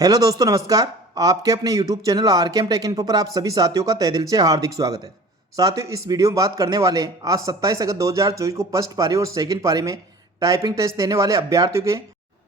Hello दोस्तों, नमस्कार। आपके अपने YouTube channel RKM take info पर आप सभी साथियों का तहे दिल से हार्दिक स्वागत है। साथियों, इस वीडियो में बात करने वाले हैं आज 27 अगस्त 2024 को फर्स्ट पारी और सेकंड पारी में टाइपिंग टेस्ट देने वाले अभ्यर्थियों के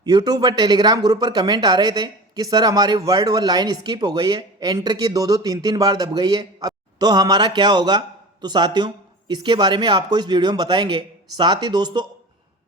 यूट्यूब और टेलीग्राम ग्रुप पर कमेंट आ रहे थे कि सर हमारी वर्ड व लाइन स्किप हो गई है, एंटर की दो दो तीन तीन बार दब गई है, अब तो हमारा क्या होगा। तो साथियों, इसके बारे में आपको इस वीडियो में बताएंगे। साथ ही दोस्तों,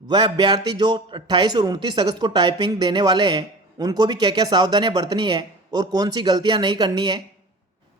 वह अभ्यर्थी जो 28 और 29 अगस्त को टाइपिंग देने वाले हैं उनको भी क्या क्या सावधानियां बरतनी है और कौन सी गलतियां नहीं करनी है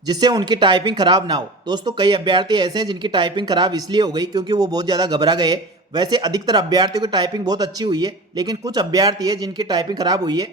जिससे उनकी टाइपिंग खराब ना हो। दोस्तों, कई अभ्यर्थी ऐसे हैं जिनकी टाइपिंग खराब इसलिए हो गई क्योंकि वो बहुत ज़्यादा घबरा गए। वैसे अधिकतर अभ्यर्थियों की टाइपिंग बहुत अच्छी हुई है, लेकिन कुछ अभ्यर्थी है जिनकी टाइपिंग खराब हुई है।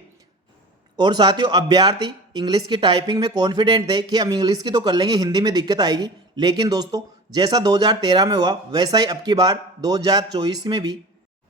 और साथियों, अभ्यर्थी इंग्लिश की टाइपिंग में कॉन्फिडेंट थे कि हम इंग्लिश की तो कर लेंगे, हिंदी में दिक्कत आएगी। लेकिन दोस्तों, जैसा 2013 में हुआ वैसा ही अब की बार 2024 में भी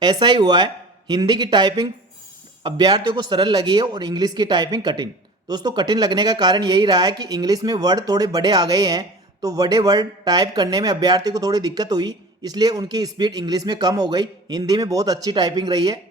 ऐसा ही हुआ है। हिंदी की टाइपिंग अभ्यर्थियों को सरल लगी है और इंग्लिश की टाइपिंग कठिन। दोस्तों, कठिन लगने का कारण यही रहा है कि इंग्लिश में वर्ड थोड़े बड़े आ गए हैं, तो बड़े वर्ड टाइप करने में अभ्यर्थी को थोड़ी दिक्कत हुई, इसलिए उनकी स्पीड इंग्लिश में कम हो गई। हिंदी में बहुत अच्छी टाइपिंग रही है।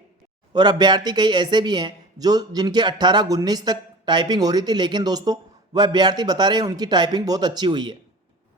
और अभ्यर्थी कई ऐसे भी हैं जो जिनके 18-19 तक टाइपिंग हो रही थी, लेकिन दोस्तों वह अभ्यर्थी बता रहे हैं उनकी टाइपिंग बहुत अच्छी हुई है।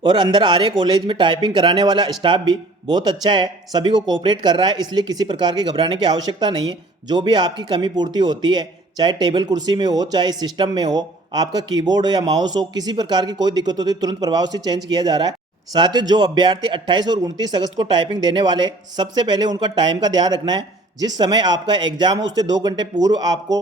और अंदर आर्य कॉलेज में टाइपिंग कराने वाला स्टाफ भी बहुत अच्छा है, सभी को कोऑपरेट कर रहा है, इसलिए किसी प्रकार की घबराने की आवश्यकता नहीं है। जो भी आपकी कमी पूर्ति होती है, चाहे टेबल कुर्सी में हो, चाहे सिस्टम में हो, आपका कीबोर्ड हो या माउस हो, किसी प्रकार की कोई दिक्कत होती है तुरंत प्रभाव से चेंज किया जा रहा है। साथियों, जो अभ्यर्थी 28 और 29 अगस्त को टाइपिंग देने वाले, सबसे पहले उनका टाइम का ध्यान रखना है। जिस समय आपका एग्जाम हो उससे 2 घंटे पूर्व आपको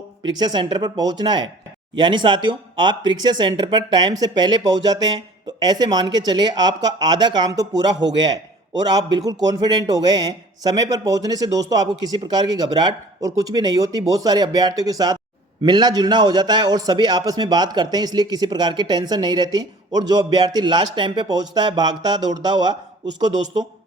परीक्षा सेंटर पर पहुंचना है। यानी साथियों, आप परीक्षा सेंटर पर टाइम से पहले पहुंच जाते हैं तो ऐसे मान के चलिए आपका आधा काम तो पूरा हो गया है और आप बिल्कुल कॉन्फिडेंट हो गए हैं। समय पर पहुंचने से दोस्तों आपको किसी प्रकार की घबराहट और कुछ भी नहीं होती। बहुत सारे अभ्यर्थियों के साथ मिलना जुलना हो जाता है और सभी आपस में बात करते हैं, इसलिए किसी प्रकार की टेंशन नहीं रहती। और जो अभ्यर्थी लास्ट टाइम पे पहुंचता है भागता दौड़ता हुआ, उसको दोस्तों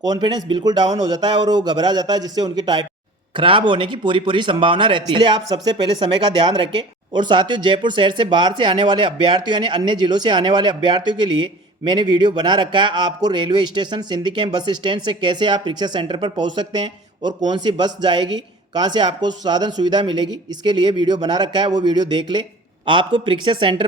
कॉन्फिडेंस बिल्कुल डाउन हो जाता है और वो घबरा जाता है, जिससे उनकी टाइप खराब होने की पूरी संभावना रहती है। इसलिए आप सबसे पहले समय का ध्यान रखें। और साथियों, जयपुर शहर से बाहर से आने वाले अभ्यर्थियों यानी अन्य जिलों से आने वाले अभ्यर्थियों के लिए मैंने वीडियो बना रखा है। आपको railway station Sindhi camp bus stand से कैसे आप परीक्षा सेंटर पर पहुंच सकते हैं और कौन सी बस जाएगी, कहां से आपको साधन सुविधा मिलेगी, इसके लिए वीडियो बना रखा है, वो वीडियो देख ले। आपको परीक्षा सेंटर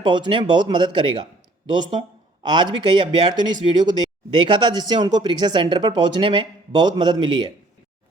पहुंचने में बहुत मदद करेगा। दोस्तों, आज भी कई अभ्यर्थियों ने इस वीडियो को देखा था, जिससे उनको परीक्षा सेंटर पर पहुंचने में बहुत मदद मिली है।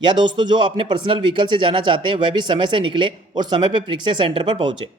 या दोस्तों, जो अपने पर्सनल व्हीकल से जाना चाहते हैं वह भी समय से निकले और समय पर परीक्षा सेंटर पर पहुंचे।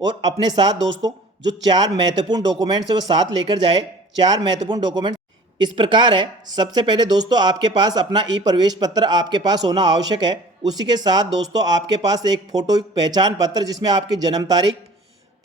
और अपने साथ दोस्तों जो 4 महत्वपूर्ण डॉक्यूमेंट्स है वो साथ लेकर जाए। 4 महत्वपूर्ण डॉक्यूमेंट इस प्रकार है। सबसे पहले दोस्तों, आपके पास अपना ई प्रवेश पत्र आपके पास होना आवश्यक है। उसी के साथ दोस्तों आपके पास एक फोटो पहचान पत्र जिसमें आपकी जन्म तारीख,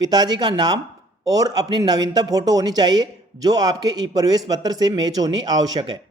पिताजी का नाम और अपनी नवीनतम फोटो होनी चाहिए, जो आपके ई प्रवेश पत्र से मैच होनी आवश्यक है।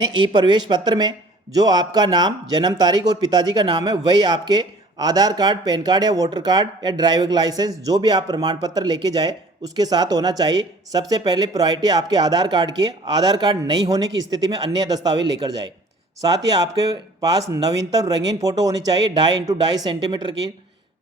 ई प्रवेश पत्र में जो आपका नाम, जन्म तारीख और पिताजी का नाम है, वही आपके आधार कार्ड, पैन कार्ड या वोटर कार्ड या ड्राइविंग लाइसेंस, जो भी आप प्रमाण पत्र लेके जाए उसके साथ होना चाहिए। सबसे पहले प्रायोरिटी आपके आधार कार्ड की है। आधार कार्ड नहीं होने की स्थिति में अन्य दस्तावेज लेकर जाए। साथ ही आपके पास नवीनतम रंगीन फोटो होनी चाहिए। 2.5x2.5 सेंटीमीटर की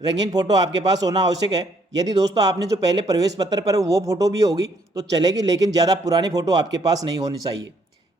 रंगीन फोटो आपके पास होना आवश्यक है। यदि दोस्तों आपने जो पहले प्रवेश पत्र पर वो फोटो भी होगी तो चलेगी, लेकिन ज़्यादा पुरानी फोटो आपके पास नहीं होनी चाहिए।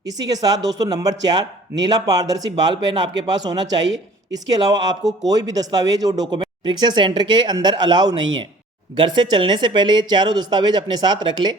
इसी के साथ दोस्तों नंबर 4, नीला पारदर्शी बाल पेन आपके पास होना चाहिए। इसके अलावा आपको कोई भी दस्तावेज और डॉक्यूमेंट परीक्षा सेंटर के अंदर अलाउ नहीं है। घर से चलने से पहले ये चारों दस्तावेज अपने साथ रख ले।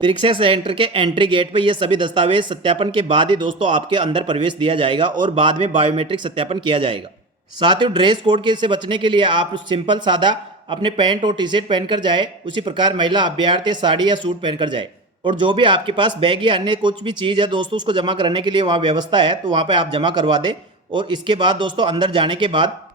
परीक्षा सेंटर के एंट्री गेट पर ये सभी दस्तावेज सत्यापन के बाद ही दोस्तों आपके अंदर प्रवेश दिया जाएगा और बाद में बायोमेट्रिक सत्यापन किया जाएगा। साथियों, ड्रेस कोड के से बचने के लिए आप सिंपल सादा अपने पैंट और टी-शर्ट पहनकर जाए। उसी प्रकार महिला अभ्यर्थी साड़ी या सूट पहनकर जाए। और जो भी आपके पास बैग या अन्य कुछ भी चीज़ है दोस्तों, उसको जमा कराने के लिए वहाँ व्यवस्था है, तो वहाँ पे आप जमा करवा दें। और इसके बाद दोस्तों अंदर जाने के बाद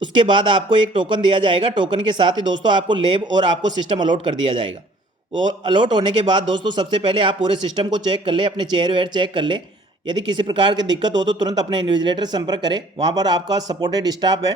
उसके बाद आपको एक टोकन दिया जाएगा। टोकन के साथ ही दोस्तों आपको लैब और आपको सिस्टम अलॉट कर दिया जाएगा। और अलॉट होने के बाद दोस्तों सबसे पहले आप पूरे सिस्टम को चेक कर ले, अपने चेयर वेयर चेक कर ले। यदि किसी प्रकार की दिक्कत हो तो तुरंत अपने इन्विजिलेटर से संपर्क करें, वहाँ पर आपका सपोर्टेड स्टाफ है।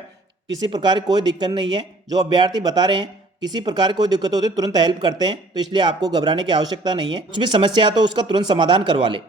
किसी प्रकार की कोई दिक्कत नहीं है। जो अभ्यर्थी बता रहे हैं किसी प्रकार की कोई दिक्कत होती है तुरंत हेल्प करते हैं, तो इसलिए आपको घबराने की आवश्यकता नहीं है। कुछ भी समस्या है तो उसका तुरंत समाधान करवा ले।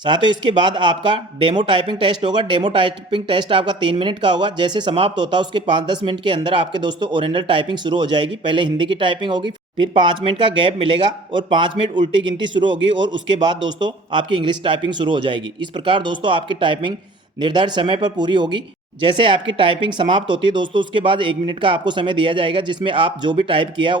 साथ ही इसके बाद आपका डेमो टाइपिंग टेस्ट होगा। डेमो टाइपिंग टेस्ट आपका 3 मिनट का होगा। जैसे समाप्त होता है उसके 5-10 मिनट के अंदर आपके दोस्तों ओरिजिनल टाइपिंग शुरू हो जाएगी। पहले हिंदी की टाइपिंग होगी, फिर 5 मिनट का गैप मिलेगा और 5 मिनट उल्टी गिनती शुरू होगी और उसके बाद दोस्तों आपकी इंग्लिश टाइपिंग शुरू हो जाएगी। इस प्रकार दोस्तों आपकी टाइपिंग निर्धारित समय पर पूरी होगी। जैसे आपकी टाइपिंग समाप्त होती है दोस्तों, उसके बाद 1 मिनट का आपको समय दिया जाएगा जिसमें आप जो भी टाइप किया है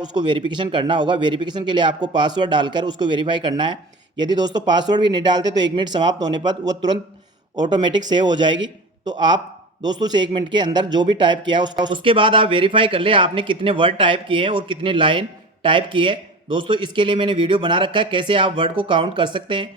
उसको वेरिफिकेशन करना होगा। वेरिफिकेशन के लिए आपको पासवर्ड डालकर उसको वेरीफाई करना है। यदि दोस्तों पासवर्ड भी नहीं डालते तो 1 मिनट समाप्त होने पर वो तुरंत ऑटोमेटिक सेव हो जाएगी। तो आप दोस्तों से 1 मिनट के अंदर जो भी टाइप किया उसके बाद आप वेरीफाई कर ले आपने कितने वर्ड टाइप किए हैं और कितने लाइन टाइप की है। दोस्तों इसके लिए मैंने वीडियो बना रखा है कैसे आप वर्ड को काउंट कर सकते हैं,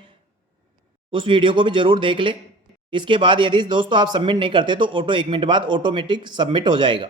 उस वीडियो को भी जरूर देख ले। इसके बाद यदि दोस्तों आप सबमिट नहीं करते तो ऑटो 1 मिनट बाद ऑटोमेटिक सबमिट हो जाएगा।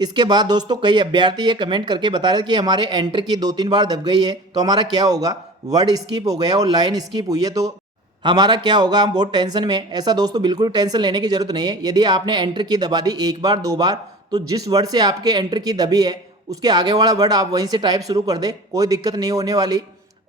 इसके बाद दोस्तों कई अभ्यर्थी ये कमेंट करके बता रहे कि हमारे एंटर की 2-3 बार दब गई है तो हमारा क्या होगा, वर्ड स्किप हो गया और लाइन स्किप हुई है तो हमारा क्या होगा, हम बहुत टेंशन में। ऐसा दोस्तों बिल्कुल टेंशन लेने की जरूरत नहीं है। यदि आपने एंटर की दबा दी 1 बार 2 बार तो जिस वर्ड से आपके एंटर की दबी है उसके आगे वाला वर्ड आप वहीं से टाइप शुरू कर दे, कोई दिक्कत नहीं होने वाली।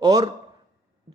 और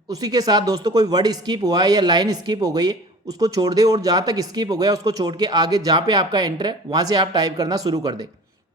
उसी के साथ दोस्तों कोई वर्ड स्किप हुआ है या लाइन स्किप हो गई है उसको छोड़ दे और जहाँ तक स्किप हो गया उसको छोड़ के आगे जहाँ पे आपका एंटर है वहाँ से आप टाइप करना शुरू कर दे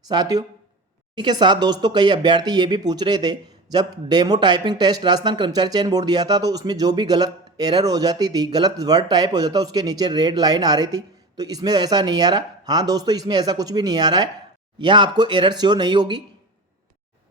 साथियों। इसी के साथ दोस्तों कई अभ्यर्थी ये भी पूछ रहे थे, जब डेमो टाइपिंग टेस्ट राजस्थान कर्मचारी चयन बोर्ड दिया था तो उसमें जो भी गलत एरर हो जाती थी, गलत वर्ड टाइप हो जाता उसके नीचे रेड लाइन आ रही थी, तो इसमें ऐसा नहीं आ रहा। हाँ दोस्तों इसमें ऐसा कुछ भी नहीं आ रहा है, यहाँ आपको एरर शो नहीं होगी।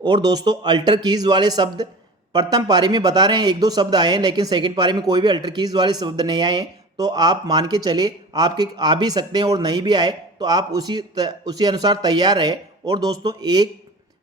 और दोस्तों अल्टर कीज वाले शब्द प्रथम पारी में बता रहे हैं 1-2 शब्द आए हैं, लेकिन सेकंड पारी में कोई भी अल्टर कीज वाले शब्द नहीं आए हैं। तो आप मान के चलिए आपके आ भी सकते हैं और नहीं भी आए तो आप उसी अनुसार तैयार रहे। और दोस्तों एक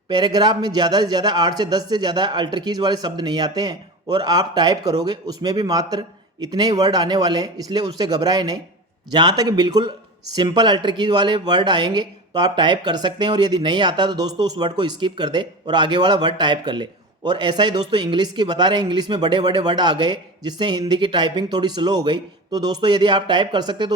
पैराग्राफ में ज़्यादा से ज़्यादा 8 से 10 से ज़्यादा अल्टर कीज वाले शब्द नहीं आते हैं और आप टाइप करोगे उसमें भी मात्र इतने ही वर्ड आने वाले हैं, इसलिए उससे घबराए नहीं। जहाँ तक बिल्कुल सिंपल अल्टर कीज वाले वर्ड आएंगे तो आप टाइप कर सकते हैं और यदि नहीं आता तो दोस्तों उस वर्ड को स्किप कर दे और आगे वाला वर्ड टाइप कर ले। और ऐसा ही दोस्तों इंग्लिश की बता रहे हैं, इंग्लिश में बड़े बड़े वर्ड आ गए जिससे हिंदी की टाइपिंग थोड़ी स्लो हो गई। तो दोस्तों यदि आप टाइप कर सकते हैं तो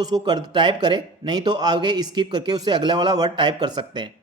उसको टाइप करें, नहीं तो आगे स्किप करके उससे अगला वाला वर्ड टाइप कर सकते हैं।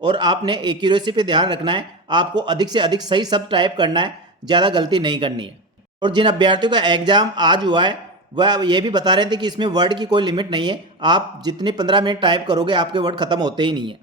और आपने एक्यूरेसी पे ध्यान रखना है, आपको अधिक से अधिक सही शब्द टाइप करना है, ज़्यादा गलती नहीं करनी है। और जिन अभ्यर्थियों का एग्जाम आज हुआ है वह ये भी बता रहे थे कि इसमें वर्ड की कोई लिमिट नहीं है, आप जितने 15 मिनट टाइप करोगे आपके वर्ड खत्म होते ही नहीं है।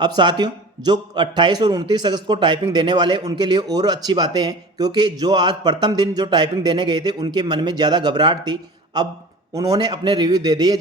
अब साथियों जो 28 और 29 अगस्त को टाइपिंग देने वाले उनके लिए और अच्छी बातें हैं, क्योंकि जो आज प्रथम दिन जो टाइपिंग देने गए थे उनके मन में ज़्यादा घबराहट थी, अब उन्होंने अपने रिव्यू दे दिए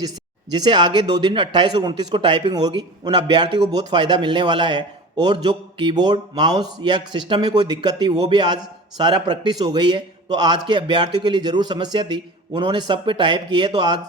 जिससे आगे 2 दिन 28 और 29 को टाइपिंग होगी उन अभ्यर्थियों को बहुत फ़ायदा मिलने वाला है। और जो कीबोर्ड माउस या सिस्टम में कोई दिक्कत थी वो भी आज सारा प्रैक्टिस हो गई है, तो आज के अभ्यर्थियों के लिए ज़रूर समस्या थी, उन्होंने सब पे टाइप किए तो आज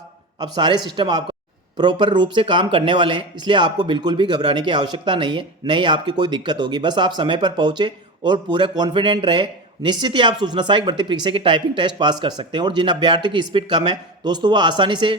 अब सारे सिस्टम आपका प्रॉपर रूप से काम करने वाले हैं, इसलिए आपको बिल्कुल भी घबराने की आवश्यकता नहीं है, नहीं आपकी कोई दिक्कत होगी। बस आप समय पर पहुंचे और पूरा कॉन्फिडेंट रहे, निश्चित ही आप सूचना सहायक भर्ती परीक्षा की टाइपिंग टेस्ट पास कर सकते हैं। और जिन अभ्यर्थियों की स्पीड कम है दोस्तों वो आसानी से,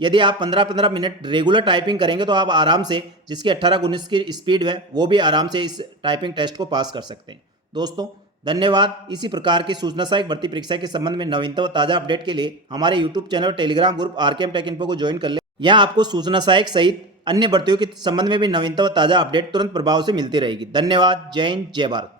यदि आप 15-15 मिनट रेगुलर टाइपिंग करेंगे तो आप आराम से, जिसकी 18-19 की स्पीड है वो भी आराम से इस टाइपिंग टेस्ट को पास कर सकते हैं। दोस्तों धन्यवाद। इसी प्रकार की सूचना सहायक भर्ती परीक्षा के संबंध में नवीनतम व ताज़ा अपडेट के लिए हमारे YouTube channel Telegram group RKM take info को ज्वाइन कर ले। यहाँ आपको सूचना सहायक सहित अन्य भर्तियों के संबंध में भी नवीनतम व ताज़ा अपडेट तुरंत प्रभाव से मिलती रहेगी। धन्यवाद। जय हिंद, जय भारत।